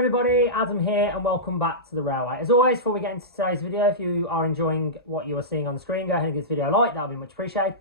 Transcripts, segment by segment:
everybody, Adam here and welcome back to the Railway. As always, before we get into today's video, if you are enjoying what you are seeing on the screen, go ahead and give this video a like, that would be much appreciated.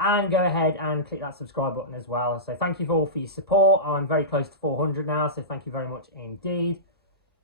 And go ahead and click that subscribe button as well. So thank you all for your support. I'm very close to 400 now, so thank you very much indeed.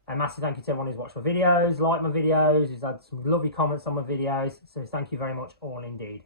A massive thank you to everyone who's watched my videos, liked my videos, who's had some lovely comments on my videos. So thank you very much all indeed.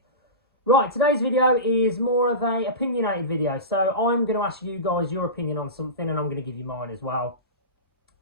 Right, today's video is more of a opinionated video. So I'm going to ask you guys your opinion on something and I'm going to give you mine as well.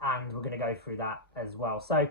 And we're going to go through that as well. So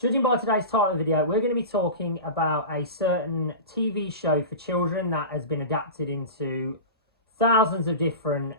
judging by today's title of the video, we're going to be talking about a certain TV show for children that has been adapted into thousands of different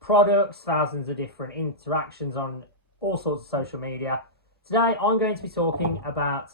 products, thousands of different interactions on all sorts of social media. Today, I'm going to be talking about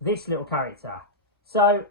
this little character. So,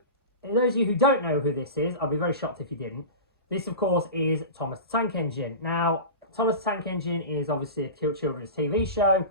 those of you who don't know who this is, I'd be very shocked if you didn't. This, of course, is Thomas the Tank Engine. Now, Thomas the Tank Engine is obviously a children's TV show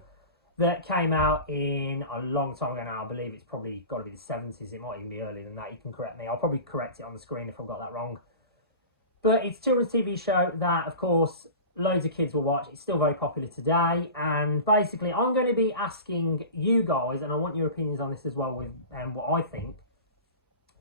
that came out in a long time ago now. I believe it's probably got to be the 70s. It might even be earlier than that. You can correct me. I'll probably correct it on the screen if I've got that wrong. But it's a children's TV show that, of course, loads of kids will watch. It's still very popular today. And basically, I'm going to be asking you guys, and I want your opinions on this as well with what I think,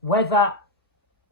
whether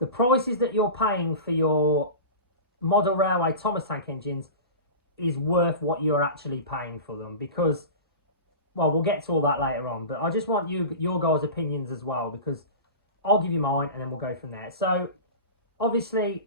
the prices that you're paying for your model railway Thomas Tank Engines is worth what you're actually paying for them. Because, well, we'll get to all that later on. But I just want your guys' opinions as well, because I'll give you mine and then we'll go from there. So, obviously,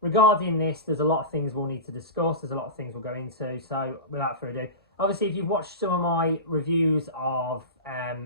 regarding this, there's a lot of things we'll need to discuss. There's a lot of things we'll go into. So, without further ado, obviously, if you've watched some of my reviews of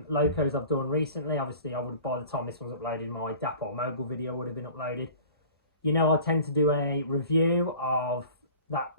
locos I've done recently, obviously, I would, by the time this was uploaded, my Dapper Mogul video would have been uploaded. You know, I tend to do a review of that,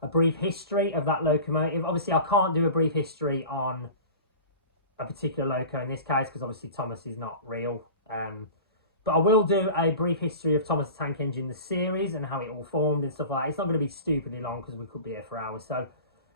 a brief history of that locomotive. Obviously, I can't do a brief history on a particular loco in this case, because obviously Thomas is not real. But I will do a brief history of Thomas the Tank Engine, the series, and how it all formed and stuff like that. It's not going to be stupidly long, because we could be here for hours. So,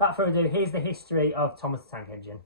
without further ado, here's the history of Thomas the Tank Engine.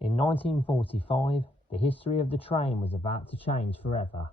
In 1945, the history of the train was about to change forever,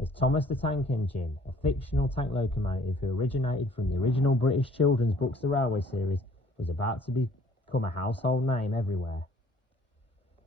as Thomas the Tank Engine, a fictional tank locomotive who originated from the original British children's books The Railway series, was about to become a household name everywhere.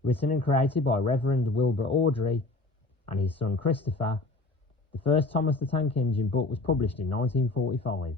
Written and created by Reverend Wilbur Awdry and his son Christopher, the first Thomas the Tank Engine book was published in 1945.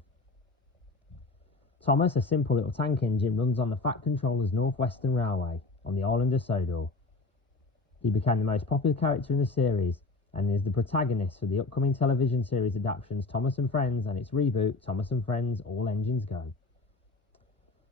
Thomas, a simple little tank engine, runs on the Fat Controller's North Western Railway on the island of Sodor. He became the most popular character in the series and is the protagonist for the upcoming television series adaptations Thomas and Friends and its reboot Thomas and Friends All Engines Go.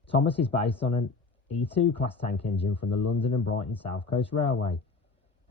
Thomas is based on an E2 class tank engine from the London and Brighton South Coast Railway,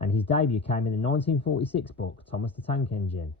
and his debut came in the 1946 book Thomas the Tank Engine.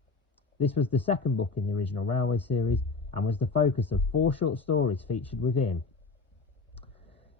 This was the second book in the original Railway series and was the focus of 4 short stories featured within.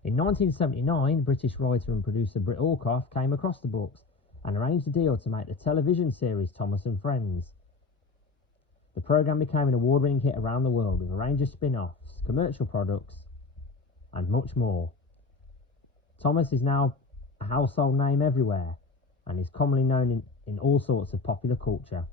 In 1979, British writer and producer Britt Allcroft came across the books and arranged a deal to make the television series Thomas and Friends. The programme became an award-winning hit around the world with a range of spin-offs, commercial products, and much more. Thomas is now a household name everywhere and is commonly known in all sorts of popular culture.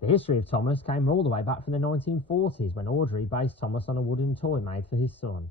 The history of Thomas came all the way back from the 1940s when Awdry based Thomas on a wooden toy made for his son.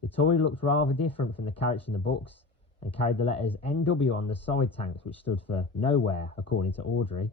The toy looked rather different from the character in the books and carried the letters NW on the side tanks, which stood for nowhere, according to Awdry.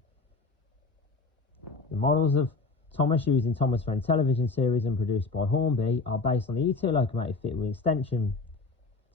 The models of Thomas used in Thomas Friends television series and produced by Hornby are based on the E2 locomotive fitted with extension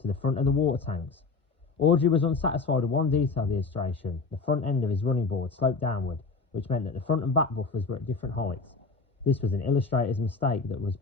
to the front of the water tanks. Awdry was unsatisfied with one detail of the illustration. The front end of his running board sloped downward, which meant that the front and back buffers were at different heights. This was an illustrator's mistake that was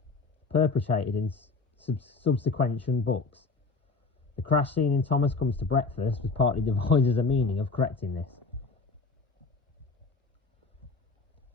perpetrated in subsequent books. The crash scene in Thomas Comes to Breakfast was partly devised as a meaning of correcting this.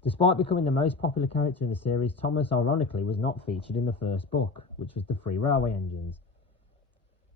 Despite becoming the most popular character in the series, Thomas ironically was not featured in the first book, which was The Three Railway Engines.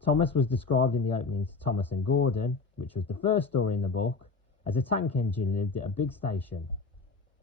Thomas was described in the opening to Thomas and Gordon, which was the first story in the book, as a tank engine lived at a big station.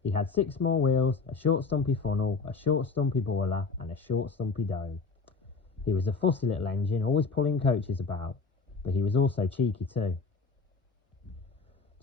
He had 6 small wheels, a short stumpy funnel, a short stumpy boiler, and a short stumpy dome. He was a fussy little engine, always pulling coaches about, but he was also cheeky too.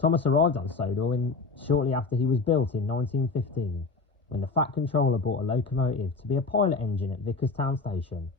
Thomas arrived on Sodor shortly after he was built in 1915, when the Fat Controller bought a locomotive to be a pilot engine at Vickerstown Station.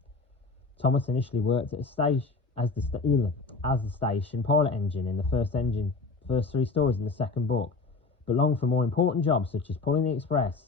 Thomas initially worked at a station as the station pilot engine in the first 3 stories in the second book, but longed for more important jobs such as pulling the express,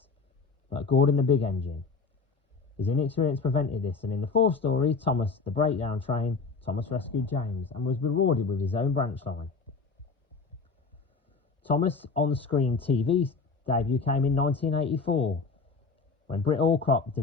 like Gordon the Big Engine. His inexperience prevented this, and in the 4th story, Thomas the Breakdown Train, Thomas rescued James and was rewarded with his own branch line. Thomas' on-screen TV debut came in 1984, when Britt Allcroft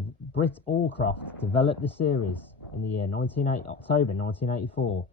developed the series in the year October 1984,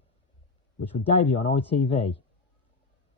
which would debut on ITV,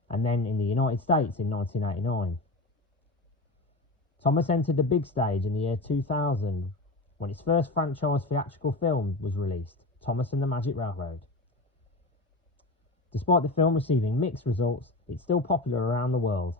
and then in the United States in 1989. Thomas entered the big stage in the year 2000, when its first franchise theatrical film was released, Thomas and the Magic Railroad. Despite the film receiving mixed results, it's still popular around the world.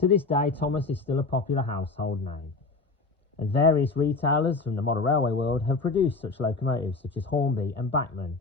To this day, Thomas is still a popular household name, and various retailers from the model railway world have produced such locomotives such as Hornby and Bachmann.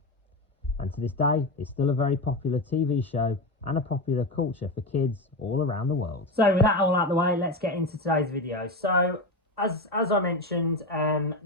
And to this day, it's still a very popular TV show and a popular culture for kids all around the world. So with that all out of the way, let's get into today's video. So as I mentioned,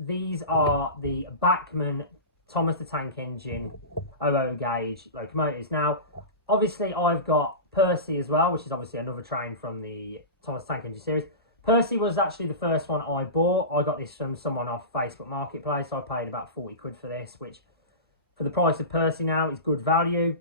these are the Bachmann Thomas the Tank Engine 00 gauge locomotives. Now, obviously I've got Percy as well, which is obviously another train from the Thomas Tank Engine series. Percy was actually the first one I bought. I got this from someone off Facebook Marketplace. I paid about 40 quid for this, which for the price of Percy now is good value.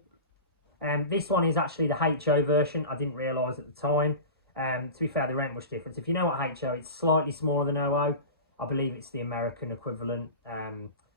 This one is actually the HO version. I didn't realise at the time. To be fair, there ain't much difference. If you know what HO, it's slightly smaller than 00. I believe it's the American equivalent,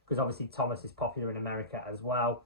because obviously Thomas is popular in America as well.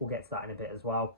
We'll get to that in a bit as well.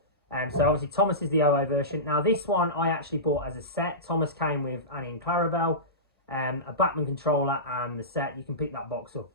So obviously Thomas is the 00 version. Now this one I actually bought as a set. Thomas came with Annie and Clarabelle, a Bachmann controller and the set. You can pick that box up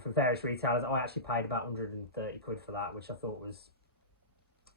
from various retailers. I actually paid about 130 quid for that, which I thought was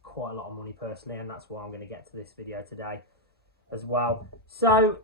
quite a lot of money personally, and that's why I'm going to get to this video today as well. So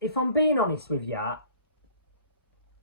if I'm being honest with you,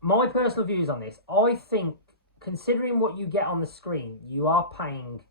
my personal views on this, I think considering what you get on the screen, you are paying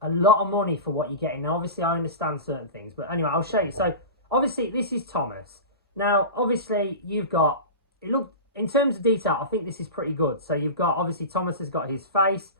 a lot of money for what you're getting. Now obviously I understand certain things, but anyway, I'll show you. So obviously this is Thomas. Now obviously you've got, it look, in terms of detail, I think this is pretty good. So you've got, obviously Thomas has got his face,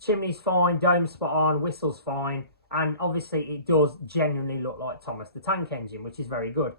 chimney's fine, dome's spot on, whistle's fine, and obviously it does genuinely look like Thomas the Tank Engine, which is very good.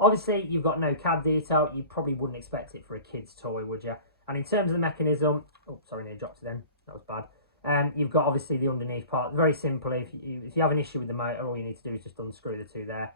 Obviously you've got no CAD detail. You probably wouldn't expect it for a kid's toy, would you? And in terms of the mechanism, oh sorry, nearly dropped it then, that was bad. You've got obviously the underneath part, very simply. If you have an issue with the motor, all you need to do is just unscrew the two there.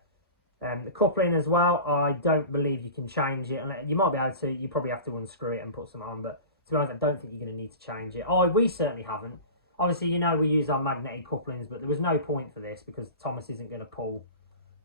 The coupling as well, I don't believe you can change it. You might be able to, you probably have to unscrew it and put some on, but to be honest, I don't think you're going to need to change it. We certainly haven't. Obviously, you know, we use our magnetic couplings, but there was no point for this because Thomas isn't going to pull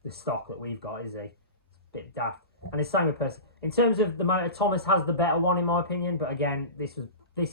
the stock that we've got, is he? It's a bit daft. And the same with Percy. In terms of the motor, Thomas has the better one in my opinion, but again, this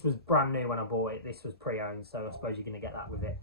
was brand new when I bought it. This was pre-owned, so I suppose you're going to get that with it.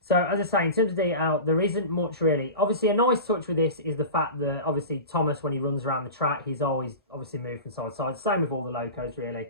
So, as I say, in terms of detail, there isn't much really. Obviously, a nice touch with this is the fact that, obviously, Thomas, when he runs around the track, he's always, obviously, moved from side to side. Same with all the locos, really.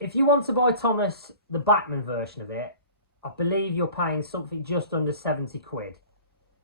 If you want to buy Thomas, the Bachmann version of it, I believe you're paying something just under 70 quid.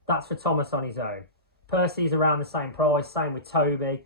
That's for Thomas on his own. Percy's around the same price, same with Toby.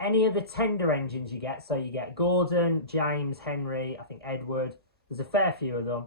Any of the tender engines you get, so you get Gordon, James, Henry, I think Edward, there's a fair few of them.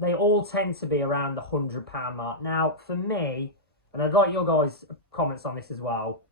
They all tend to be around the £100 mark. Now, for me, and I'd like your guys' comments on this as well,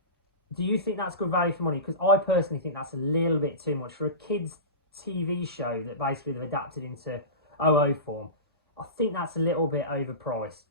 do you think that's good value for money? Because I personally think that's a little bit too much for a kids' TV show that basically they've adapted into 00 form. I think that's a little bit overpriced.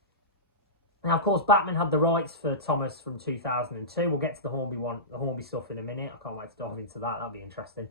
Now, of course, Bachmann had the rights for Thomas from 2002. We'll get to the Hornby one, the Hornby stuff in a minute. I can't wait to dive into that. That'll be interesting.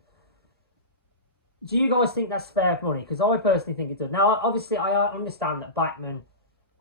Do you guys think that's fair money? Because I personally think it does. Now, obviously, I understand that Bachmann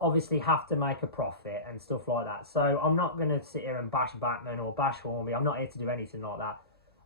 obviously have to make a profit and stuff like that. So I'm not going to sit here and bash Bachmann or bash Hornby. I'm not here to do anything like that.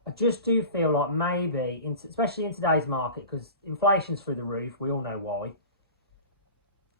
I just do feel like maybe, especially in today's market, because inflation's through the roof. We all know why.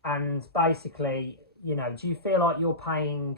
And basically, you know, do you feel like you're paying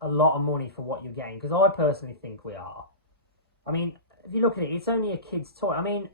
a lot of money for what you're getting? Because I personally think we are. I mean, if you look at it, it's only a kid's toy. I mean,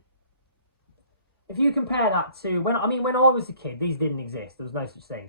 if you compare that to when I was a kid, these didn't exist. There was no such thing.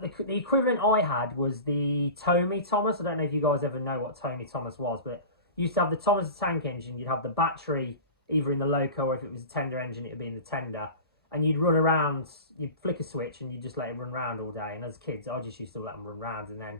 the equivalent I had was the Tommy Thomas. I don't know if you guys ever know what Tommy Thomas was, but you used to have the Thomas tank engine. You'd have the battery either in the loco, or if it was a tender engine, it would be in the tender. And you'd run around, you'd flick a switch and you'd just let it run around all day. And as kids, I just used to let them run around. And then,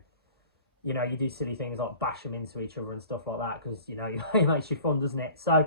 you know, you do silly things like bash them into each other and stuff like that because, you know, it makes you fun, doesn't it? So,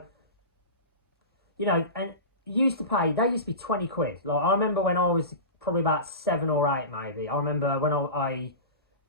you know, and you used to pay, they used to be 20 quid. Like, I remember when I was probably about 7 or 8 maybe. I remember when I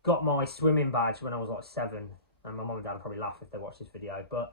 got my swimming badge when I was like 7. And my mum and dad will probably laugh if they watch this video. But,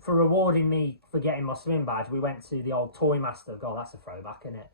for rewarding me for getting my swimming badge, we went to the old Toy Master. God, that's a throwback, isn't it?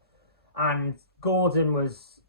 And Gordon was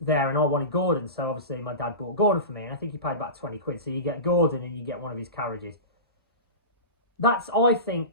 there, and I wanted Gordon, so obviously my dad bought Gordon for me, and I think he paid about 20 quid. So you get Gordon and you get one of his carriages. That's, I think,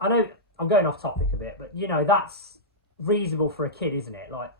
I know I'm going off topic a bit, but you know, that's reasonable for a kid, isn't it? Like,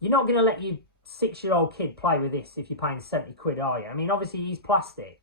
you're not going to let your 6-year-old kid play with this if you're paying 70 quid, are you? I mean, obviously he's plastic.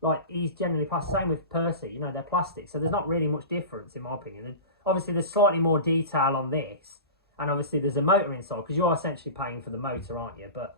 Like, he's generally plastic. Same with Percy, you know, they're plastic. So there's not really much difference, in my opinion. And obviously, there's slightly more detail on this. And obviously, there's a motor inside, because you are essentially paying for the motor, aren't you? But,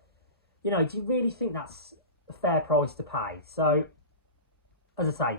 you know, do you really think that's a fair price to pay? So, as I say,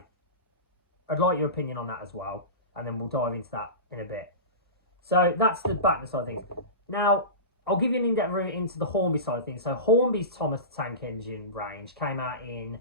I'd like your opinion on that as well. And then we'll dive into that in a bit. So, that's the Bachmann side of things. Now, I'll give you an in-depth route into the Hornby side of things. So, Hornby's Thomas the Tank Engine range came out in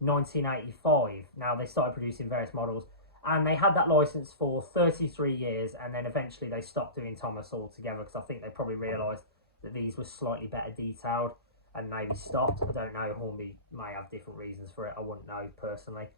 1985. Now they started producing various models, and they had that license for 33 years, and then eventually they stopped doing Thomas altogether because I think they probably realised that these were slightly better detailed and maybe stopped. I don't know, Hornby may have different reasons for it, I wouldn't know personally.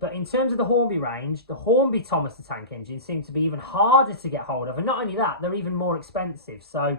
But in terms of the Hornby range, the Hornby Thomas the Tank Engine seemed to be even harder to get hold of, and not only that, they're even more expensive. So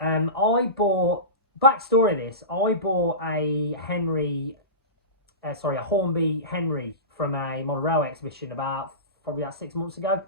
I bought, backstory of this, I bought a Hornby Henry from a model railway exhibition probably about 6 months ago.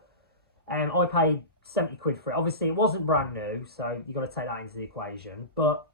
I paid 70 quid for it. Obviously, it wasn't brand new, so you've got to take that into the equation. But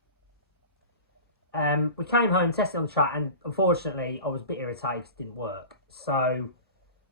we came home, tested on the track, and unfortunately, I was a bit irritated because it didn't work. So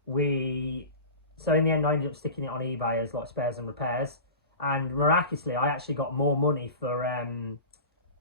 in the end, I ended up sticking it on eBay as like spares and repairs. And miraculously, I actually got more money for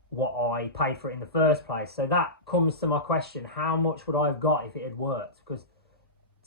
what I paid for it in the first place. So that comes to my question: how much would I have got if it had worked? Because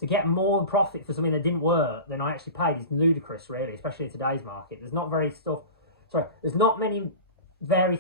to get more profit for something that didn't work than I actually paid is ludicrous, really, especially in today's market. There's not many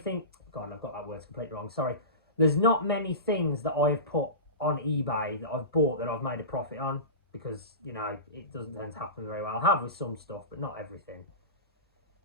things. God, I've got that word completely wrong. Sorry. There's not many things that I've put on eBay that I've bought that I've made a profit on, because, you know, it doesn't tend to happen very well. I have with some stuff, but not everything.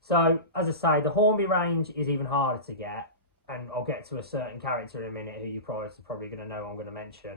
So, as I say, the Hornby range is even harder to get, and I'll get to a certain character in a minute who you probably going to know I'm going to mention,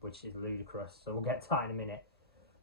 which is ludicrous, so we'll get to that in a minute.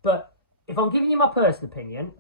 But if I'm giving you my personal opinion,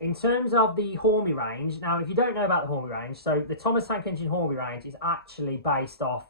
in terms of the Hornby range, now if you don't know about the Hornby range, so the Thomas Tank Engine Hornby range is actually based off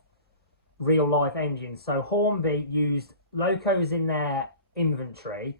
real life engines. So Hornby used locos in their inventory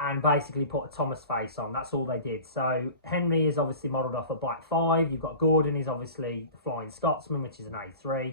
and basically put a Thomas face on. That's all they did. So Henry is obviously modelled off a Black 5. You've got Gordon is obviously the Flying Scotsman, which is an A3.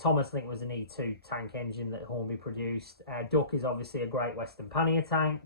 Thomas, I think, was an E2 tank engine that Hornby produced. Duck is obviously a Great Western Pannier tank.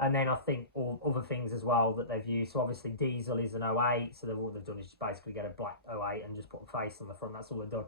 And then I think all other things as well that they've used. So obviously Diesel is an 08. So all they've done is just basically get a black 08 and just put a face on the front. That's all they've done.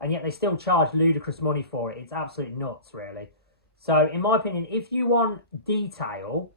And yet they still charge ludicrous money for it. It's absolutely nuts, really. So in my opinion, if you want detail,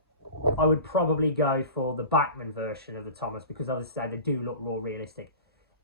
I would probably go for the Bachmann version of the Thomas, because as I say, they do look more realistic.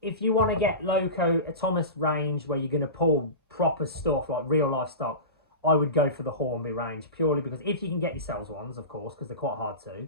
If you want to get a Thomas range where you're going to pull proper stuff like real life stock, I would go for the Hornby range, purely because if you can get yourselves ones, of course, because they're quite hard to.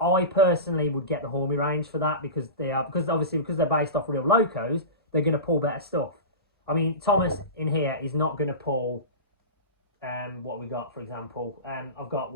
I personally would get the Hornby range for that, because because they're based off real locos, they're going to pull better stuff. I mean, Thomas in here is not going to pull what we got, for example. I've got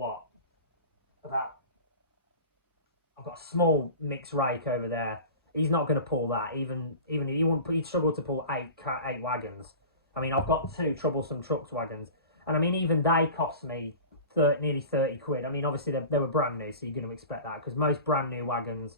a small mixed rake over there. He's not going to pull that. Even he'd struggle to pull eight wagons. I mean, I've got 2 troublesome trucks wagons, and I mean, even they cost me nearly 30 quid. I mean, obviously they were brand new, so you're going to expect that, because most brand new wagons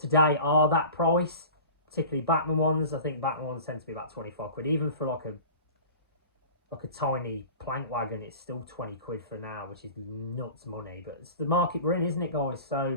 today are that price. Particularly Bachmann ones. I think Bachmann ones tend to be about 25 quid, even for like a tiny plank wagon. It's still 20 quid for now, which is nuts money. But it's the market we're in, isn't it, guys? So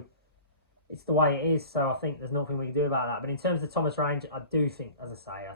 it's the way it is. So I think there's nothing we can do about that. But in terms of the Thomas range, I do think, as I say,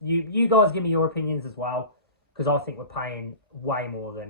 you guys give me your opinions as well, because I think we're paying way more than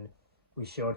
we should.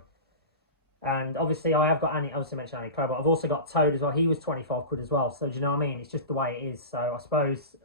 And obviously, I have got Annie. Obviously, mentioned Annie Crow, but I've also got Toad as well. He was 25 quid as well. So do you know what I mean? It's just the way it is. So I suppose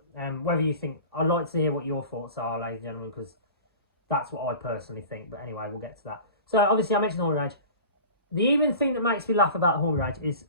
whether you think, I'd like to hear what your thoughts are, ladies and gentlemen, because that's what I personally think. But anyway, we'll get to that. So obviously, I mentioned Hornby range. The even thing that makes me laugh about Hornby range is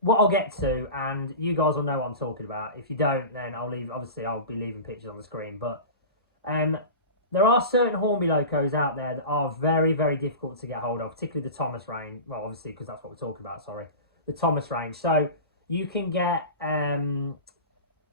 what I'll get to, and you guys will know what I'm talking about. If you don't, then I'll leave. Obviously, I'll be leaving pictures on the screen, but there are certain Hornby locos out there that are very, very difficult to get hold of, particularly the Thomas range. Well, obviously, because that's what we're talking about, sorry. The Thomas range. So, you can get,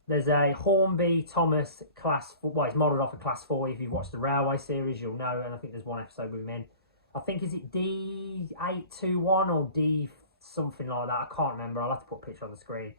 there's a Hornby Thomas class, well, it's modelled off a class 4. If you've watched the Railway series, you'll know, and I think there's one episode with him in. I think, is it D821 or D something like that? I can't remember. I'll have to put a picture on the screen.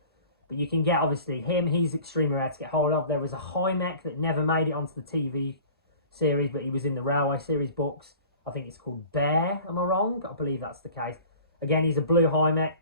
But you can get, obviously, him. He's extremely rare to get hold of. There was a high mech that never made it onto the TV series, but he was in the Railway series books. I think it's called Bear, am I wrong? I believe that's the case. Again, he's a blue high mech,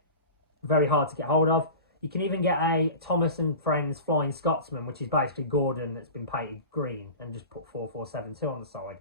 very hard to get hold of. You can even get a Thomas and Friends Flying Scotsman, which is basically Gordon that's been painted green and just put 4472 on the side.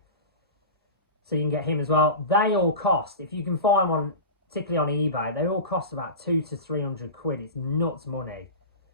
So you can get him as well. They all cost, if you can find one, particularly on eBay, they all cost about 200 to 300 quid. It's nuts money.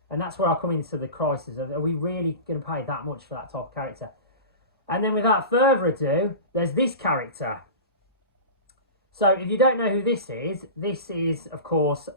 And that's where I come into the crisis of, are we really going to pay that much for that type of character? And then without further ado, there's this character. So if you don't know who this is, of course,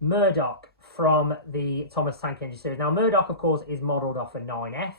Murdoch from the Thomas Tank Engine series. Now, Murdoch, of course, is modelled off a 9F.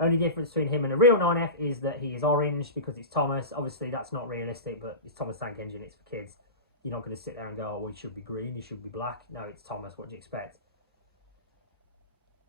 Only difference between him and a real 9F is that he is orange because it's Thomas. Obviously, that's not realistic, but it's Thomas Tank Engine, it's for kids. You're not going to sit there and go, oh, well, he should be green, he should be black. No, it's Thomas, what do you expect?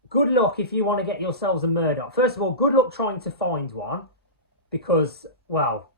Good luck if you want to get yourselves a Murdoch. First of all, good luck trying to find one because, well,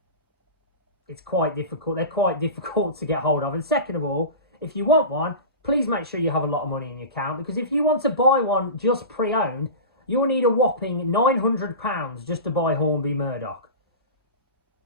it's quite difficult. They're quite difficult to get hold of. And second of all, if you want one, please make sure you have a lot of money in your account, because if you want to buy one just pre-owned, you'll need a whopping £900 just to buy Hornby Murdoch.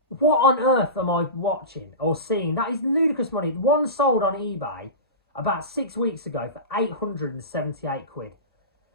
What on earth am I watching or seeing? That is ludicrous money. One sold on eBay about 6 weeks ago for 878 quid.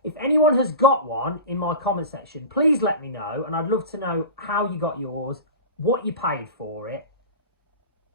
If anyone has got one in my comment section, please let me know, and I'd love to know how you got yours, what you paid for it,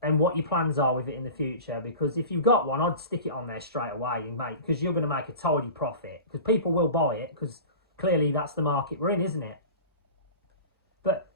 and what your plans are with it in the future. Because if you've got one, I'd stick it on there straight away, mate, because you're going to make a tidy profit, because people will buy it, because clearly that's the market we're in, isn't it? But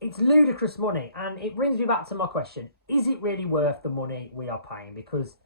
it's ludicrous money, and it brings me back to my question, is it really worth the money we are paying? Because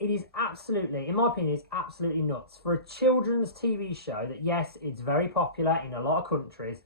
it is absolutely, in my opinion, it's absolutely nuts. For a children's TV show that, yes, it's very popular in a lot of countries,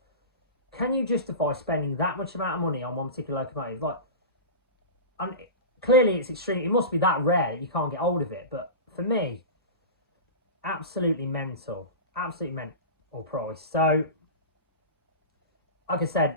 can you justify spending that much amount of money on one particular locomotive? Like, and clearly it's extreme. It must be that rare that you can't get hold of it. But for me, absolutely mental. Absolutely mental price. So, like I said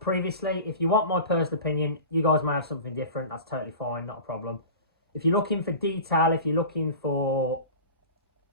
previously, if you want my personal opinion, you guys may have something different. That's totally fine, not a problem. If you're looking for detail, if you're looking for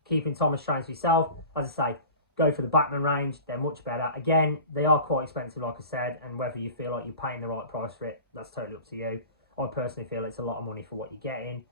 keeping Thomas trains for yourself, as I say, go for the Bachmann range. They're much better. Again, they are quite expensive, like I said, and whether you feel like you're paying the right price for it, that's totally up to you. I personally feel it's a lot of money for what you're getting.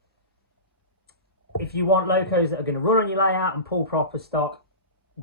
If you want locos that are going to run on your layout and pull proper stock,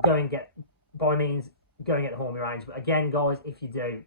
go and get, by means, go and get the Hornby range. But again, guys, if you do,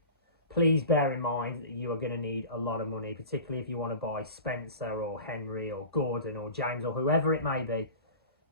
please bear in mind that you are going to need a lot of money, particularly if you want to buy Spencer or Henry or Gordon or James or whoever it may be.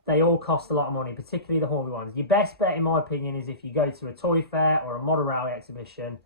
They all cost a lot of money, particularly the Hornby ones. Your best bet, in my opinion, is if you go to a toy fair or a model railway exhibition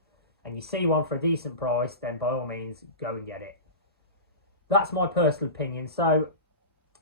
and you see one for a decent price, then by all means, go and get it. That's my personal opinion. So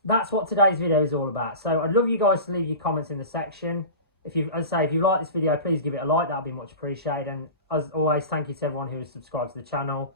that's what today's video is all about. So I'd love you guys to leave your comments in the section. If you, as I say, if you like this video, please give it a like. That'd be much appreciated. And as always, thank you to everyone who has subscribed to the channel,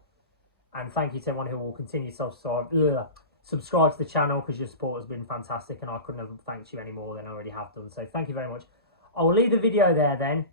and thank you to everyone who will continue to subscribe to the channel, because your support has been fantastic, and I couldn't have thanked you any more than I already have done. So thank you very much. I will leave the video there then.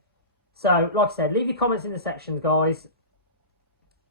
So like I said, leave your comments in the section, guys,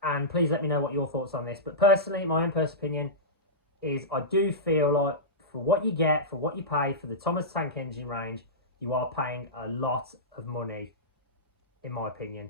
and please let me know what your thoughts on this. But personally, my own personal opinion is I do feel like for what you get, for what you pay for the Thomas Tank Engine range, you are paying a lot of money, in my opinion.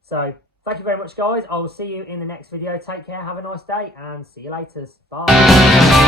So thank you very much, guys. I will see you in the next video. Take care, have a nice day, and see you later. Bye.